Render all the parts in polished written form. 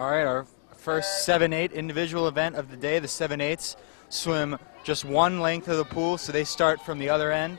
All right, our first 7-8 individual event of the day. The 7-8s swim just one length of the pool, so they start from the other end.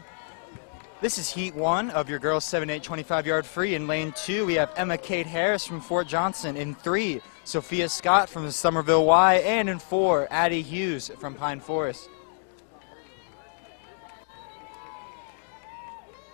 This is heat 1 of your girls 7-8 25-yard free. In lane 2, we have Emma Kate Harris from Fort Johnson. In 3, Sophia Scott from Somerville Y. And in 4, Addie Hughes from Pine Forest.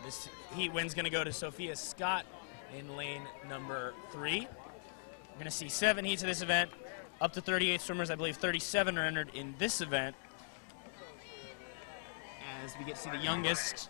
This heat win's going to go to Sophia Scott in lane number 3. We're going to see 7 heats of this event, up to 38 swimmers. I believe 37 are entered in this event. As we get to see the youngest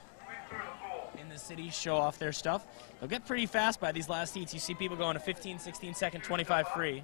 in the city show off their stuff. They'll get pretty fast by these last heats. You see people going to 15, 16 second, 25 free.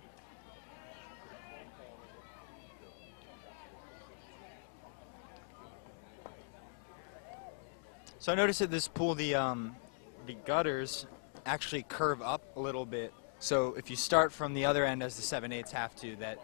So I noticed at this pool the gutters actually curve up a little bit. So if you start from the other end as the 7-8s have to, that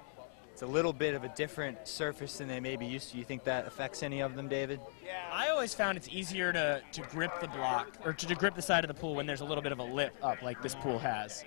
it's a little bit of a different surface than they may be used to. You think that affects any of them, David? Yeah, I always found it's easier to grip the block, or to grip the side of the pool when there's a little bit of a lip up like this pool has.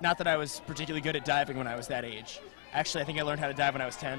Not that I was particularly good at diving when I was that age. Actually, I think I learned how to dive when I was 10.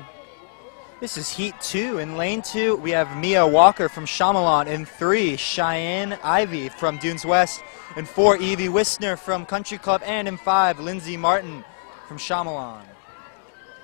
This is heat 2. In lane 2, we have Mia Walker from Chamelon. In 3, Cheyenne Ivy from Dunes West. In 4, Evie Wisner from Country Club. And in 5, Lindsay Martin from Chamelon.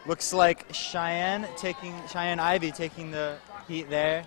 Looks like Cheyenne Ivy taking the heat there.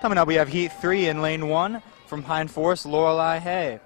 Coming up, we have heat 3 in lane 1 from Pine Forest, Lorelei Hay.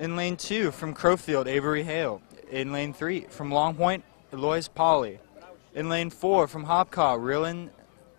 In lane 2 from Crowfield, Avery Hale. In lane 3 from Long Point, Eloise Pauley. In lane 4 from Hobcaw,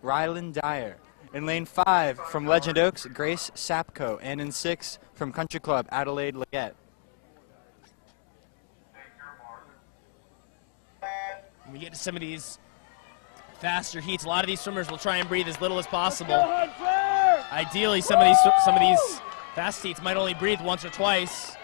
Ryland Dyer. In lane 5 from Legend Oaks, Grace Sapko. And in 6 from Country Club, Adelaide Leggett. When we get to some of these faster heats, a lot of these swimmers will try and breathe as little as possible. Ideally, some of these fast heats might only breathe once or twice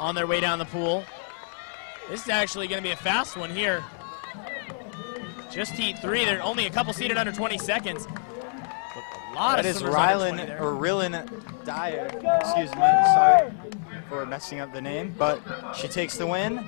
on their way down the pool. This is actually going to be a fast one here. Just heat 3. They're only a couple seated under 20 seconds. A lot that of is Rylan Dyer. Excuse me, sorry for messing up the name, but she takes the win.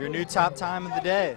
Your new top time of the day.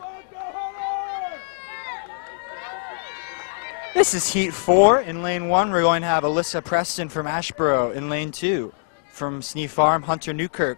This is heat 4. In lane 1, we're going to have Alyssa Preston from Ashboro. In lane 2, from Sneef Farm, Hunter Newkirk.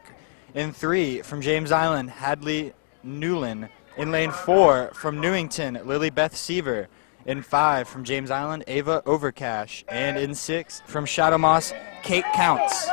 In 3, from James Island, Hadley Newlin. In lane 4, from Newington, Lily Beth Seaver. In 5, from James Island, Ava Overcash. And in 6, from Shadow Moss, Kate Counts.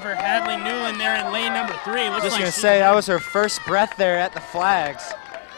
For Hadley Newland there in lane number 3. Looks Just like going to say, that was her first breath there at the flags.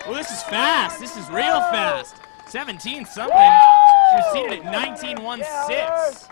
Well, this is fast. This is real fast. 17 something. She was seated at 19.16.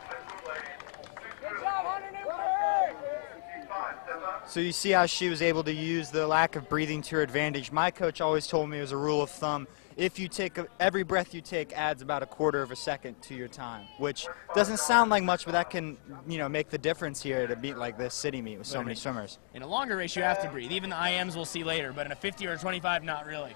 So you see how she was able to use the lack of breathing to her advantage. My coach always told me it was a rule of thumb. If you take every breath you take adds about a quarter of a second to your time, which doesn't sound like much, but that can, make the difference here to beat like this city meet with so many swimmers. In a longer race, you have to breathe. Even the IMs we'll see later, but in a 50 or a 25, not really.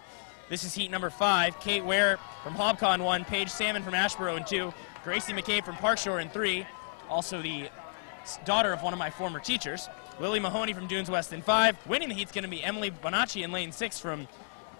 This is heat number 5. Kate Ware from Hobcaw in 1, Paige Salmon from Ashboro in 2, Gracie McCabe from Parkshore in 3, also the daughter of one of my former teachers, Lily Mahoney from Dunes West in 5. Winning the heat's going to be Emily Bonacci in lane 6 from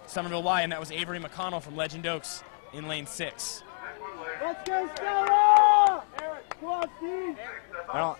Somerville Y, and that was Avery McConnell from Legend Oaks in lane 6. Let's go, Stella! Eric, come on, Steve! I don't.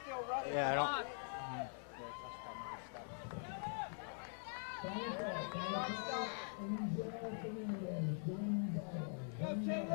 Go, Chile!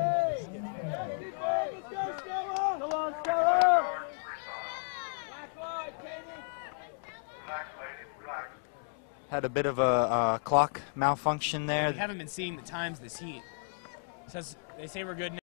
Let's go, Stella! Come on, Stella! Had a bit of a clock malfunction there. We haven't been seeing the times this heat. They say we're good now.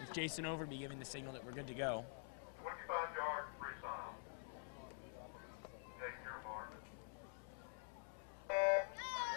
With Jason Overby giving the signal that we're good to go. 25-yard freestyle. Take your mark.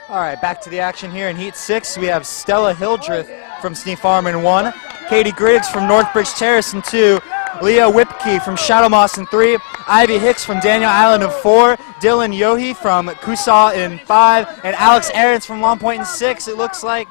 All right, back to the action here in heat 6. We have Stella Hildreth from Sneef Farm in 1, Katie Griggs from Northbridge Terrace in 2, Leah Whipke from Shadow Moss in 3, Ivy Hicks from Daniel Island in 4, Dylan Yohe from Coosaw in 5, and Alex Aarons from Long Point in 6. It looks like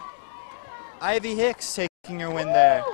Ivy Hicks taking her win there.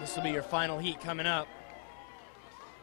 This will be your final heat coming up.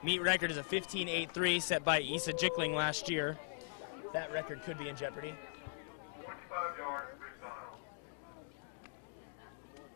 Meet record is a 15.83 set by Issa Jickling last year. That record could be in jeopardy. 25 yards freestyle.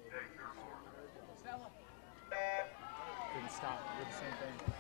Take your four. Didn't stop. Did the same thing.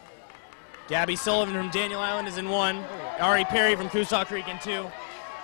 Gabby Sullivan from Daniel Island is in 1. Ari Perry from Coosaw Creek in 2.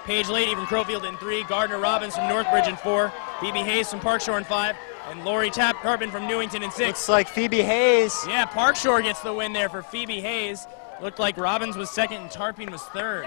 Paige Lady from Crowfield in 3. Gardner Robbins from Northbridge in 4. Phoebe Hayes from Parkshore in 5. And Lori Tarpin from Newington in 6. Looks like Phoebe Hayes. Yeah, Parkshore gets the win there for Phoebe Hayes. Looked like Robbins was 2nd and Tarpin was 3rd.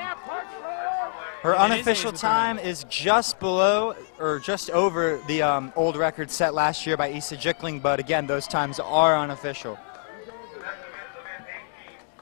Her And it is unofficial Hayes with the time win. is just below, or just over the old record set last year by Issa Jickling, but again, those times are unofficial.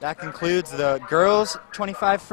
That concludes the girls 25 free.